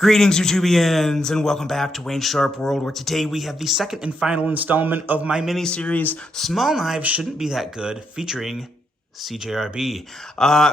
Greetings, YouTubians, and welcome back to Wayne Sharp World, where today we have the second and final installment of my mini-series, Small Knives Shouldn't Be That Good, featuring CJRB.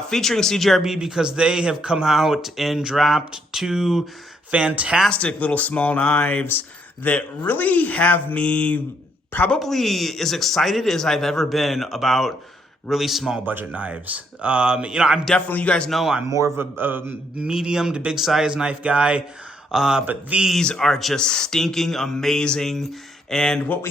Featuring CJRB because they have come out and dropped two fantastic little small knives that really have me probably as excited as I've ever been about really small budget knives. I'm definitely, you guys know, I'm more of a medium to big size knife guy, but these are just stinking amazing. And what we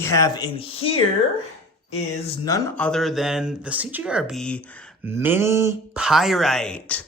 have in here is none other than the CJRB Mini Pyrite.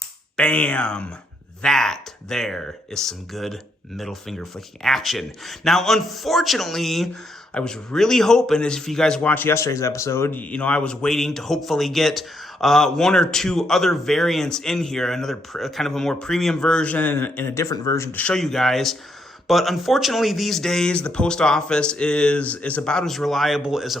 Bam! That there is some good middle finger flicking action. Now, unfortunately, I was really hoping, as if you guys watched yesterday's episode, I was waiting to hopefully get one or two other variants in here, another kind of a more premium version and a different version to show you guys. But unfortunately, these days, the post office is about as reliable as a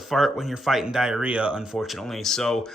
fart when you're fighting diarrhea, unfortunately. So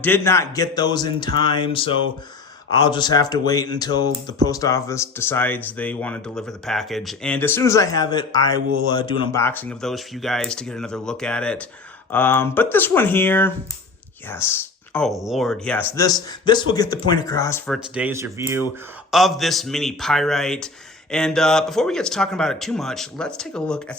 did not get those in time, so I'll just have to wait until the post office decides they want to deliver the package. And as soon as I have it, I will do an unboxing of those for you guys to get another look at it. But this one here, yes. Oh, Lord, yes. This will get the point across for today's review of this Mini Pyrite. And before we get to talking about it too much, let's take a look at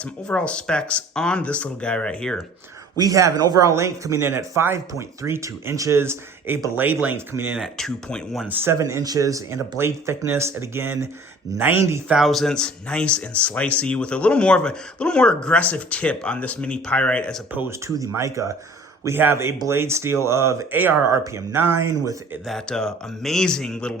some overall specs on this little guy right here. We have an overall length coming in at 5.32 inches, a blade length coming in at 2.17 inches, and a blade thickness at, again, 90 thousandths, nice and slicey, with a little more aggressive tip on this Mini Pyrite as opposed to the mica. We have a blade steel of AR RPM 9 with that amazing little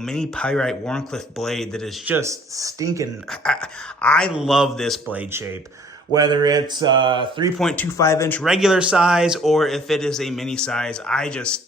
Mini Pyrite Wharncliffe blade that is just stinking. I love this blade shape. Whether it's 3.25 inch regular size or if it is a mini size, I just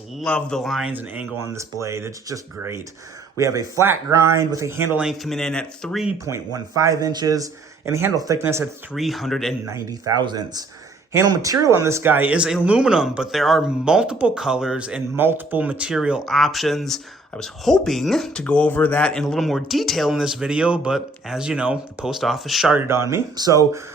love the lines and angle on this blade. It's just great. We have a flat grind with a handle length coming in at 3.15 inches and a handle thickness at 390 thousandths. Handle material on this guy is aluminum, but there are multiple colors and multiple material options. I was hoping to go over that in a little more detail in this video, but as you know, the post office sharded on me, so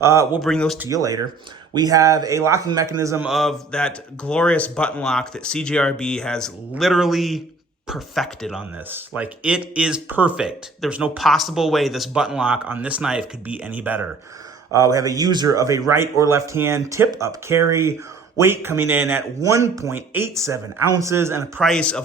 we'll bring those to you later. We have a locking mechanism of that glorious button lock that CJRB has literally perfected on this. Like, it is perfect. There's no possible way this button lock on this knife could be any better. We have a user of a right or left hand tip up carry, weight coming in at 1.87 ounces and a price of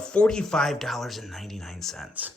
$45.99.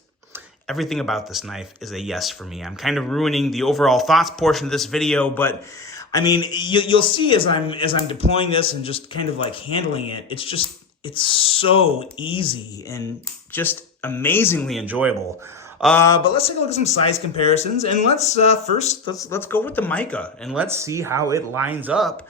Everything about this knife is a yes for me. I'm kind of ruining the overall thoughts portion of this video, but I mean, you'll see as I'm deploying this and just kind of like handling it, it's so easy and just amazingly enjoyable. But let's take a look at some size comparisons, and let's go with the mica and let's see how it lines up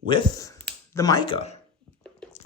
with the mica.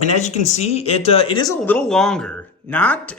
And as you can see, it is a little longer, not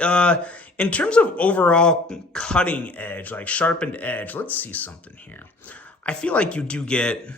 in terms of overall cutting edge, like sharpened edge. Let's see something here. I feel like you do get,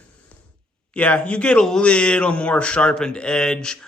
you get a little more sharpened edge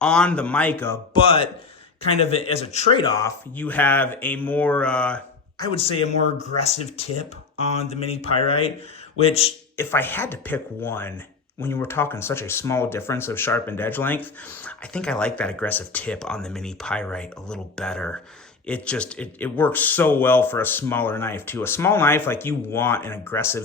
on the mica, but kind of as a trade-off, you have a more, I would say, a more aggressive tip on the Mini Pyrite, which if I had to pick one, when you were talking such a small difference of sharpened edge length, I think I like that aggressive tip on the Mini Pyrite a little better. It works so well for a smaller knife too. A small knife, like, you want an aggressive,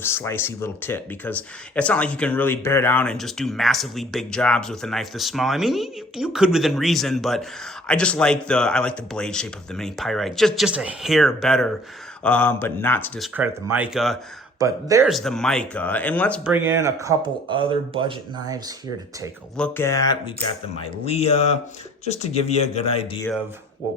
slicey little tip because it's not like you can really bear down and just do massively big jobs with a knife this small. I mean, you could within reason, but I just like the blade shape of the Mini Pyrite just a hair better, but not to discredit the mica. But there's the mica, and let's bring in a couple other budget knives here to take a look at. We got the Milea, just to give you a good idea of what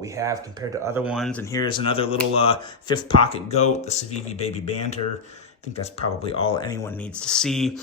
we have compared to other ones. And here's another little fifth pocket goat, the Civivi Baby Banter. I think that's probably all anyone needs to see.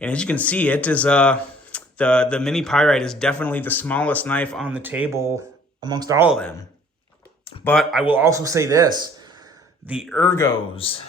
And as you can see, it is the Mini Pyrite is definitely the smallest knife on the table amongst all of them. But I will also say this, the ergos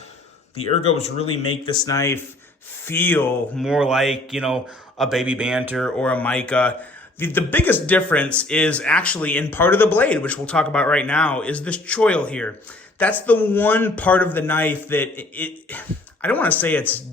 really make this knife feel more like, a Baby Banter or a mica. The biggest difference is actually in part of the blade, which we'll talk about right now, is this choil here. that's the one part of the knife that I don't want to say it's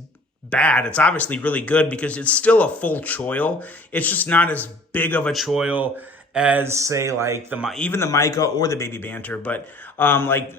bad. It's obviously really good because it's still a full choil. It's just not as big of a choil as, say, like even the mica or the baby banter. But like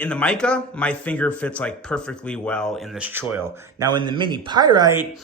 in the mica, my finger fits like perfectly well in this choil. Now in the mini pyrite,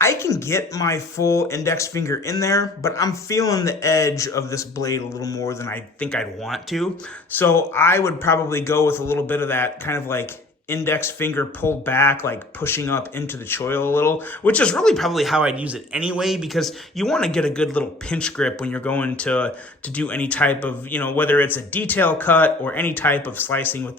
I can get my full index finger in there, but I'm feeling the edge of this blade a little more than I think I'd want to. So I would probably go with a little bit of that kind of like index finger pulled back, like pushing up into the choil a little, which is really probably how I'd use it anyway, because you want to get a good little pinch grip when you're going to do any type of, whether it's a detail cut or any type of slicing with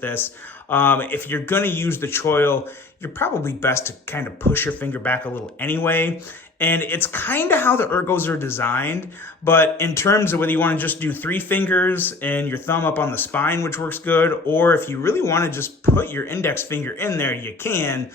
this. If you're going to use the choil, you're probably best to kind of push your finger back a little anyway. And it's kind of how the ergos are designed. But in terms of whether you want to just do 3 fingers and your thumb up on the spine, which works good, or if you really want to just put your index finger in there, you can.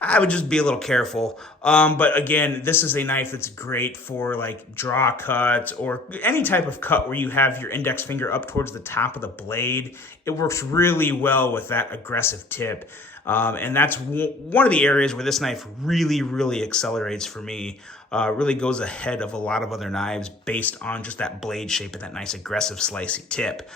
I would just be a little careful. But again, this is a knife that's great for like draw cuts or any type of cut where you have your index finger up towards the top of the blade. It works really well with that aggressive tip. And that's one of the areas where this knife really, really accelerates for me. Really goes ahead of a lot of other knives based on just that blade shape and that nice aggressive slicey tip.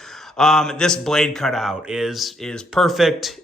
This blade cutout is perfect.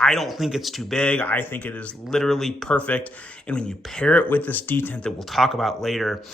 I don't think it's too big. I think it is literally perfect. And when you pair it with this detent that we'll talk about later,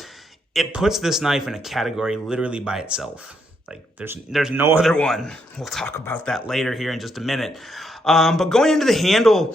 it puts this knife in a category literally by itself. Like there's no other one. We'll talk about that later here in just a minute. But going into the handle,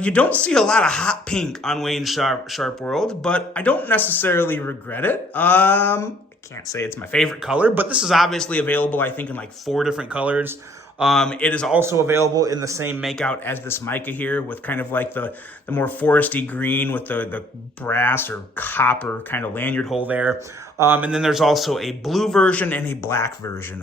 you don't see a lot of hot pink on Wayne Sharp World, but I don't necessarily regret it. I can't say it's my favorite color, but this is obviously available, I think, in like 4 different colors. It is also available in the same makeout as this mica here, with kind of like the more foresty green with the brass or copper kind of lanyard hole there. And then there's also a blue version and a black version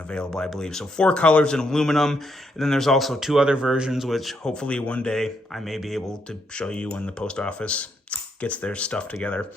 available, I believe. So 4 colors in aluminum. And then there's also 2 other versions, which hopefully one day I may be able to show you when the post office gets their stuff together.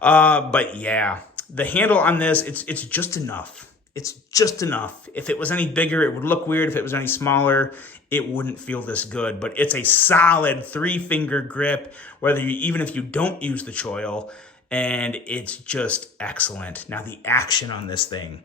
But yeah, the handle on this, it's just enough. It's just enough. If it was any bigger, it would look weird. If it was any smaller, it wouldn't feel this good. But it's a solid 3-finger grip, even if you don't use the choil, and it's just excellent. Now, the action on this thing.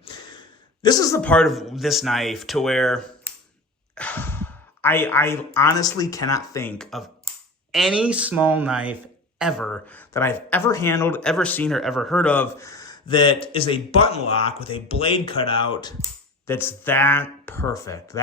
This is the part of this knife to where I honestly cannot think of any small knife ever that I've ever handled, ever seen, or ever heard of that is a button lock with a blade cutout that's that perfect.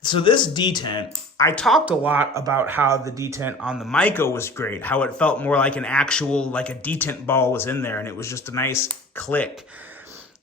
So this detent, I talked a lot about how the detent on the mica was great, how it felt more like like a detent ball was in there, and it was just a nice click.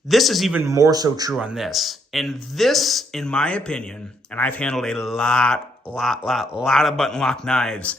This is even more so true on this. And this, in my opinion, and I've handled a lot of button lock knives,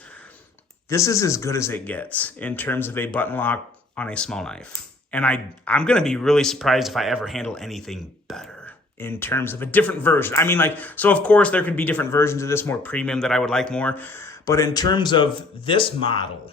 this is as good as it gets in terms of a button lock on a small knife. And I'm going to be really surprised if I ever handle anything better in terms of a different version. I mean, so of course there could be different versions of this more premium that I would like more. But in terms of this model,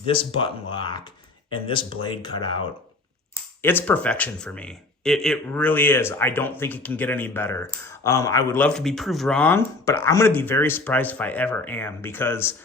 this button lock, and this blade cutout, it's perfection for me. It really is. I don't think it can get any better. I would love to be proved wrong, but I'm going to be very surprised if I ever am, because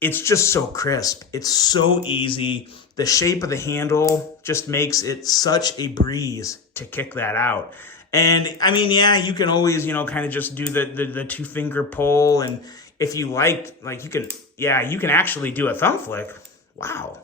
it's just so crisp. It's so easy. The shape of the handle just makes it such a breeze to kick that out. And I mean, yeah, you can always, kind of just do the 2-finger pull. And if you you can actually do a thumb flick. Wow.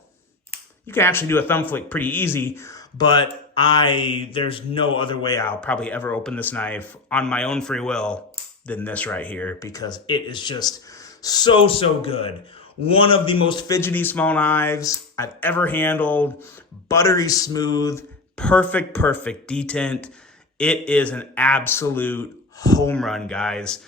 You can actually do a thumb flick pretty easy, but there's no other way I'll probably ever open this knife on my own free will than this right here, because it is just so good. One of the most fidgety small knives I've ever handled. Buttery smooth, perfect detent. It is an absolute home run, guys.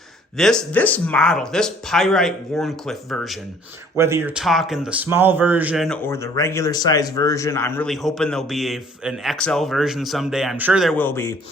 This model, this Pyrite Wharncliffe version, whether you're talking the small version or the regular size version, I'm really hoping there'll be an XL version someday. I'm sure there will be.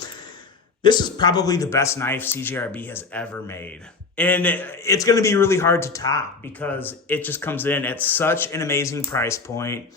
This is probably the best knife CJRB has ever made. And it's going to be really hard to top because it just comes in at such an amazing price point.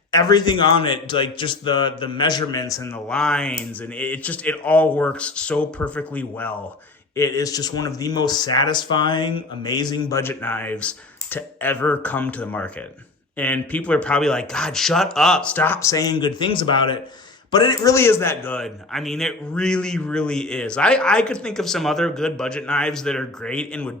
Everything on it, like just the measurements and the lines, and it all works so perfectly well. It is just one of the most satisfying, amazing budget knives to ever come to the market. And people are probably like, God, shut up. Stop saying good things about it. But it really is that good. I mean, it really, really is. I could think of some other good budget knives that are great and would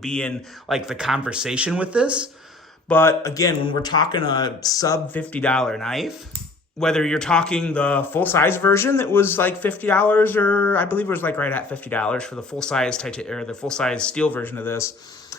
be in like the conversation with this. But again, when we're talking a sub $50 knife, whether you're talking the full-size version that was like $50, or I believe it was like right at $50 for the full-size or the full-size steel version of this,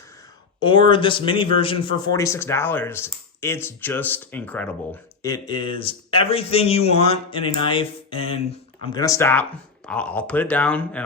or this mini version for $46, it's just incredible. It is everything you want in a knife, and I'm gonna stop. I'll put it down and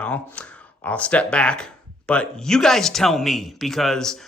I'll step back. But you guys tell me, because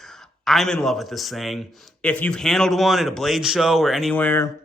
I'm in love with this thing. If you've handled one at a blade show or anywhere,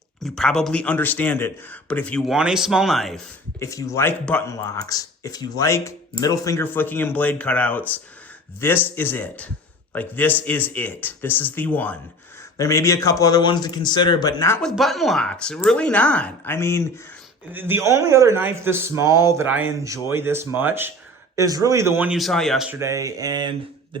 you probably understand it. But if you want a small knife, if you like button locks, if you like middle finger flicking and blade cutouts, this is it. Like, this is it. This is the one. There may be a couple other ones to consider, but not with button locks. Really not. I mean, the only other knife this small that I enjoy this much is really the one you saw yesterday and the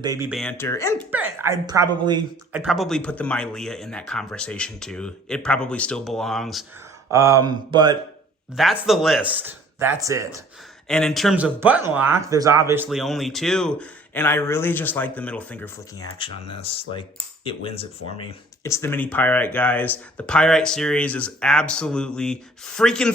Baby Banter. And I'd probably put the Mylea in that conversation too. It probably still belongs. But that's the list. That's it. And in terms of button lock, there's obviously only two. And I really just like the middle finger flicking action on this. Like, it wins it for me. It's the Mini Pyrite, guys. The Pyrite series is absolutely freaking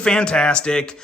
fantastic.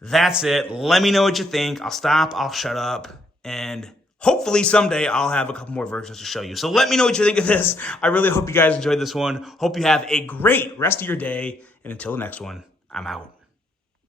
That's it. Let me know what you think. I'll stop. I'll shut up. And hopefully someday I'll have a couple more versions to show you. So let me know what you think of this. I really hope you guys enjoyed this one. Hope you have a great rest of your day. And until the next one, I'm out.